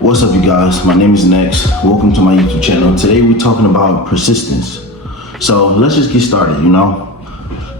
What's up, you guys? My name is Nex. Welcome to my YouTube channel. Today we're talking about persistence. So let's just get started,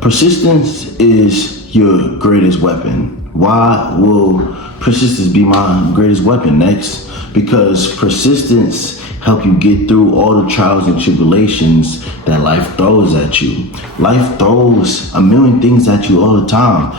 Persistence is your greatest weapon. Why will persistence be my greatest weapon, Nex? Because persistence help you get through all the trials and tribulations that life throws at you. Life throws a million things at you all the time.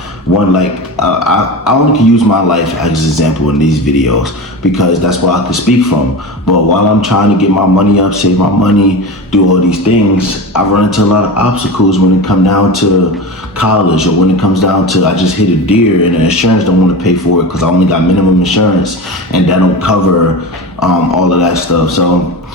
I only can use my life as an example in these videos because that's what I can speak from. But while I'm trying to get my money up, save my money, do all these things, I run into a lot of obstacles when it comes down to college, or when it comes down to I just hit a deer and the insurance don't want to pay for it because I only got minimum insurance and that don't cover all of that stuff. So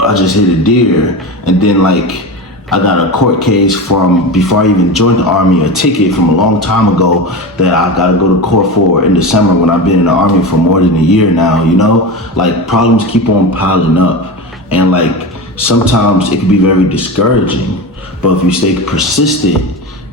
I just hit a deer, and then I got a court case from before I even joined the Army, a ticket from a long time ago that I gotta go to court for in December when I've been in the Army for more than a year now, Problems keep on piling up, and sometimes it can be very discouraging. But if you stay persistent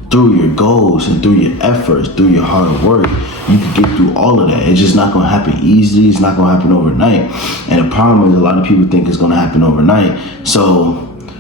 through your goals and through your efforts, through your hard work, you can get through all of that. It's just not gonna happen easily. It's not gonna happen overnight. And the problem is a lot of people think it's gonna happen overnight. So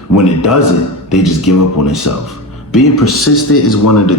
when it doesn't, they just give up on themselves. Being persistent is one of the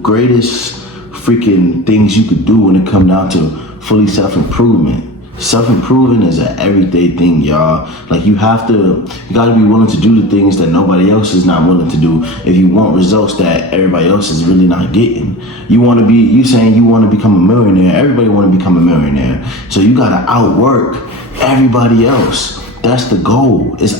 greatest freaking things you could do when it comes down to fully self-improvement. Self-improving is an everyday thing, y'all. You gotta be willing to do the things that nobody else is not willing to do if you want results that everybody else is really not getting. You saying you want to become a millionaire, everybody want to become a millionaire. So you gotta outwork everybody else. That's the goal, is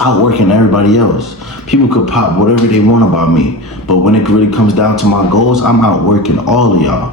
outworking everybody else. People could pop whatever they want about me, but when it really comes down to my goals, I'm outworking all of y'all.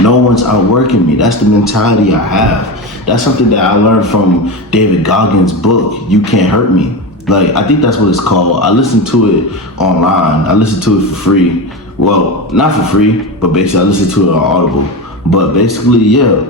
No one's outworking me. That's the mentality I have. That's something that I learned from David Goggins' book, You Can't Hurt Me. I think that's what it's called. I listened to it online. I listened to it for free. Well, not for free, but basically I listened to it on Audible. But basically, yeah,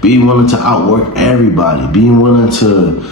being willing to outwork everybody, being willing to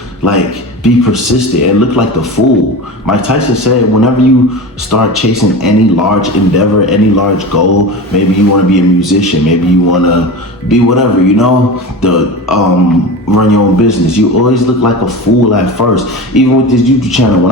be persistent and look like the fool. Mike Tyson said, whenever you start chasing any large endeavor, any large goal, maybe you want to be a musician, maybe you want to be whatever, run your own business. You always look like a fool at first. Even with this YouTube channel,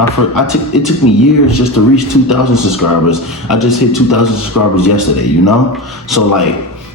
it took me years just to reach 2,000 subscribers. I just hit 2,000 subscribers yesterday, So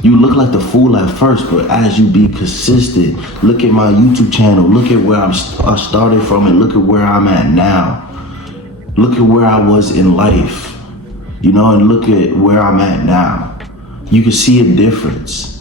you look like the fool at first, but as you be consistent, look at my YouTube channel, look at where I started from, and look at where I'm at now. Look at where I was in life, and look at where I'm at now. You can see a difference.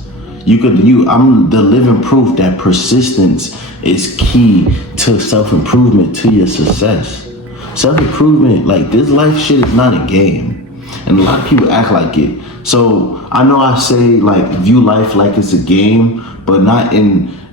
I'm the living proof that persistence is key to self-improvement, to your success. Self-improvement, this life shit is not a game. And a lot of people act like it. So I know I say view life like it's a game, but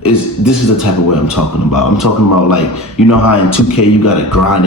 this is the type of way I'm talking about. I'm talking about how in 2K you gotta grind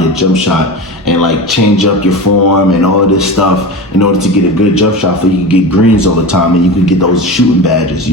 your jump shot and change up your form and all this stuff in order to get a good jump shot so you can get greens all the time and you can get those shooting badges,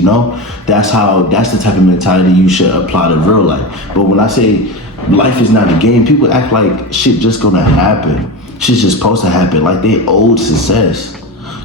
That's the type of mentality you should apply to real life. But when I say life is not a game, people act like shit just gonna happen. Shit's just supposed to happen, they owed success.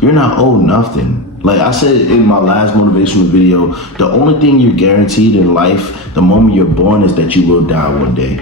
You're not owed nothing. I said in my last motivational video, the only thing you're guaranteed in life, the moment you're born, is that you will die one day.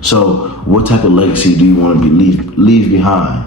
So what type of legacy do you want to leave behind?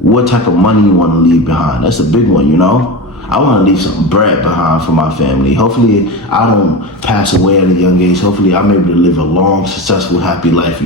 What type of money you want to leave behind? That's a big one, I want to leave some bread behind for my family. Hopefully I don't pass away at a young age. Hopefully I'm able to live a long, successful, happy life,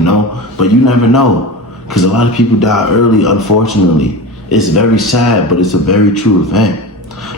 But you never know, because a lot of people die early, unfortunately. It's very sad, but it's a very true event.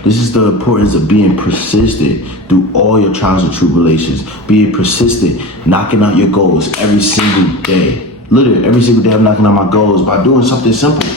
This is the importance of being persistent through all your trials and tribulations. Being persistent, knocking out your goals every single day. Literally, every single day I'm knocking out my goals by doing something simple.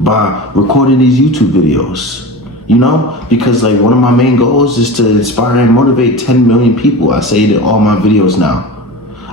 By recording these YouTube videos. Because one of my main goals is to inspire and motivate 10 million people. I say it in all my videos now.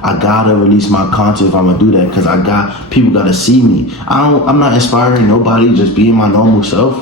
I gotta release my content if I'm gonna do that, because people gotta see me. I'm not inspiring nobody, just being my normal self.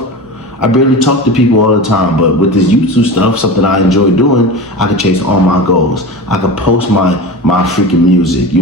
I barely talk to people all the time, but with this YouTube stuff, something I enjoy doing, I can chase all my goals. I can post my freaking music,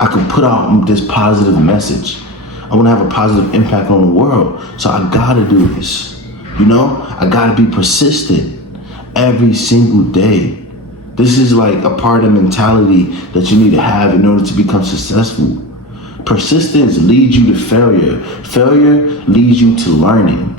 I can put out this positive message. I wanna have a positive impact on the world. So I gotta do this, I gotta be persistent. every single day. This is like a part of mentality that you need to have in order to become successful. Persistence leads you to failure. Failure leads you to learning.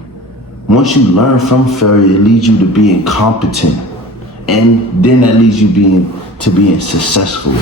Once you learn from failure, it leads you to being competent. And then that leads you to being successful.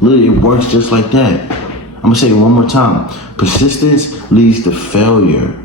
Literally, it works just like that. I'm gonna say it one more time. Persistence leads to failure.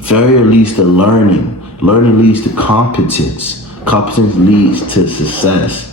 Failure leads to learning. Learning leads to competence. Competence leads to success.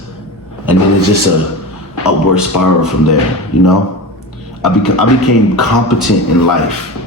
And then it's just a upward spiral from there, you know? I became competent in life.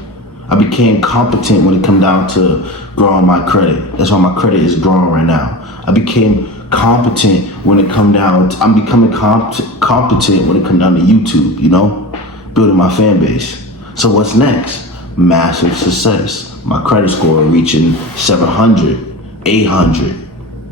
I became competent when it come down to growing my credit. That's why my credit is growing right now. I became competent when it come down to, I'm becoming competent when it come down to YouTube, you know? Building my fan base. So what's next? Massive success. My credit score reaching 700, 800,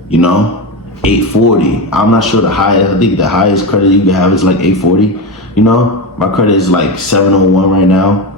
you know? 840. I'm not sure the highest. I think the highest credit you can have is like 840. You know? My credit is like 701 right now.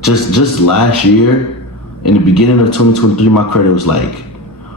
Just last year, in the beginning of 2023, my credit was like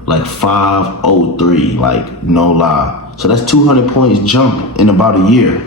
503, like no lie. So that's 200 points jump in about a year.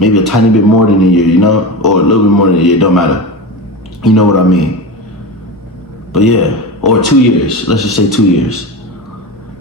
Maybe a tiny bit more than a year, you know? Or a little bit more than a year, don't matter. You know what I mean? But yeah, or 2 years, let's just say 2 years.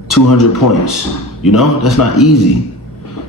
200 points, you know? That's not easy.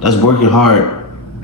That's working hard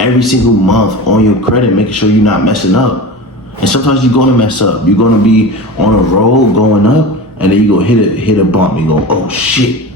every single month on your credit, making sure you're not messing up. And sometimes you're gonna mess up. You're gonna be on a roll going up, and then you go hit a bump. You go, oh shit.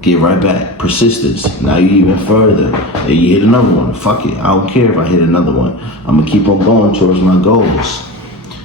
Get right back. Persistence. Now you even further. Then you hit another one. Fuck it. I don't care if I hit another one. I'm gonna keep on going towards my goals.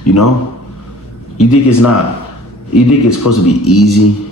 You know? You think it's supposed to be easy?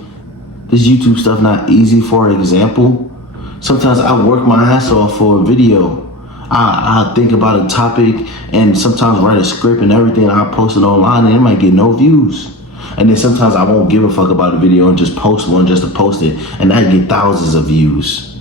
This YouTube stuff not easy, for example. Sometimes I work my ass off for a video. I think about a topic and sometimes write a script and everything. I post it online and it might get no views. And then sometimes I won't give a fuck about a video and just post one just to post it, and I get thousands of views.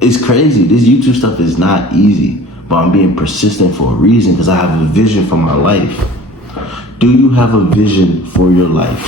It's crazy. This YouTube stuff is not easy, but I'm being persistent for a reason, because I have a vision for my life. Do you have a vision for your life?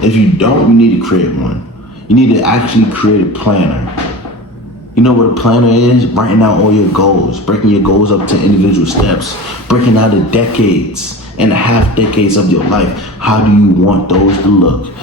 If you don't, you need to create one. You need to actually create a planner. You know what a planner is? Writing out all your goals, breaking your goals up to individual steps, breaking out the decades and a half decades of your life. How do you want those to look?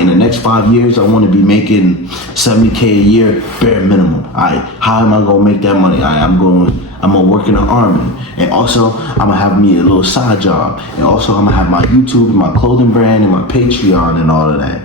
In the next 5 years, I want to be making $70K a year, bare minimum. How am I gonna make that money? I'm gonna work in the army, and also I'm gonna have me a little side job, and also I'm gonna have my YouTube and my clothing brand and my Patreon and all of that.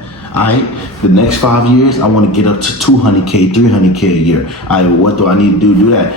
The next 5 years, I want to get up to 200K, 300K a year. What do I need to do that?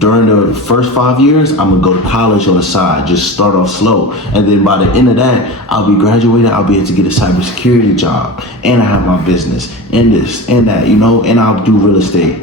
During the first 5 years, I'm gonna go to college on the side, just start off slow. And then by the end of that, I'll be graduated, I'll be able to get a cybersecurity job. And I have my business, and this, and that, you know, and I'll do real estate.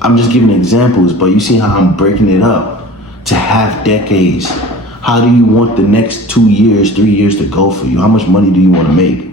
I'm just giving examples, but you see how I'm breaking it up to half decades. How do you want the next 2 years, 3 years to go for you? How much money do you want to make?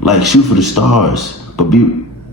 Like, shoot for the stars, but be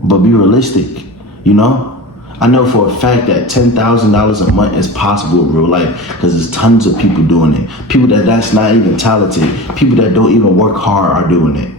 realistic, you know? I know for a fact that $10,000 a month is possible in real life, because there's tons of people doing it. People that's not even talented, people that don't even work hard are doing it.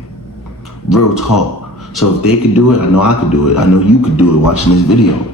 Real talk. So if they could do it, I know I could do it. I know you could do it watching this video.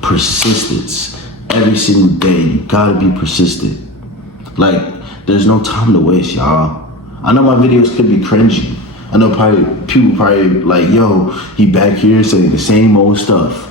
Persistence. Every single day, you gotta be persistent. Like, there's no time to waste, y'all. I know my videos could be cringy. I know people probably like, yo, he back here saying the same old stuff.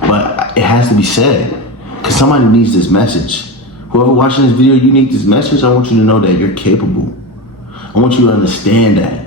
But it has to be said, because somebody needs this message. Whoever watching this video, you need this message. I want you to know that you're capable. I want you to understand that.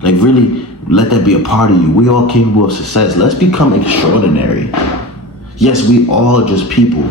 Like, really let that be a part of you. We all capable of success. Let's become extraordinary. Yes, we all just people.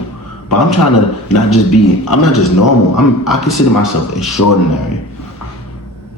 But I'm trying to I'm not just normal. I consider myself extraordinary.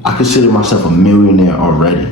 I consider myself a millionaire already.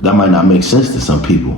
That might not make sense to some people.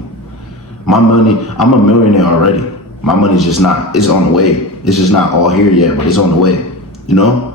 I'm a millionaire already. My money's just not, it's on the way. It's just not all here yet, but it's on the way. You know?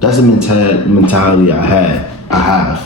That's the mentality I have.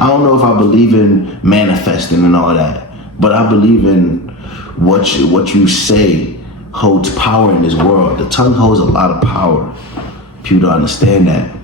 I don't know if I believe in manifesting and all that, but I believe in what you say holds power in this world. The tongue holds a lot of power. People don't understand that.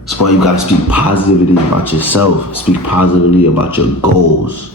That's why you gotta speak positivity about yourself. Speak positively about your goals.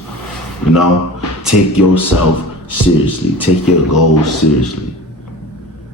You know? take yourself seriously. Take your goals seriously.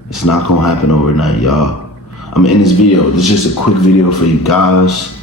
It's not gonna happen overnight, y'all. I'm in this video. This is just a quick video for you guys.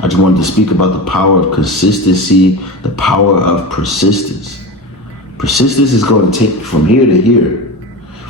I just wanted to speak about the power of consistency, the power of persistence. Persistence is going to take you from here to here.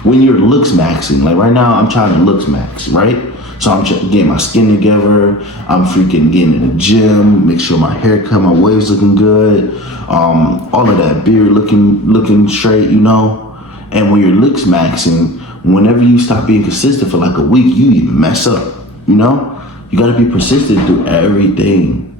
When you're looks maxing, like right now, I'm trying to looks max, right? So I'm getting my skin together. I'm freaking getting in the gym, make sure my haircut, my waves looking good, all of that, beard looking straight, you know. And when you're looks maxing, whenever you stop being consistent for like a week, you even mess up, you know. You gotta be persistent through everything,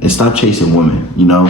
and stop chasing women. You know,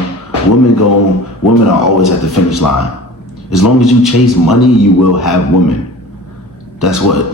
women are always at the finish line. As long as you chase money, you will have women. That's what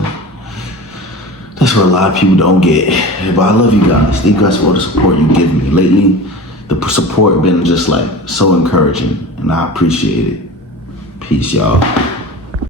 a lot of people don't get. But I love you guys. Thank you guys for all the support you give me lately. The support been just like so encouraging, and I appreciate it. Peace, y'all.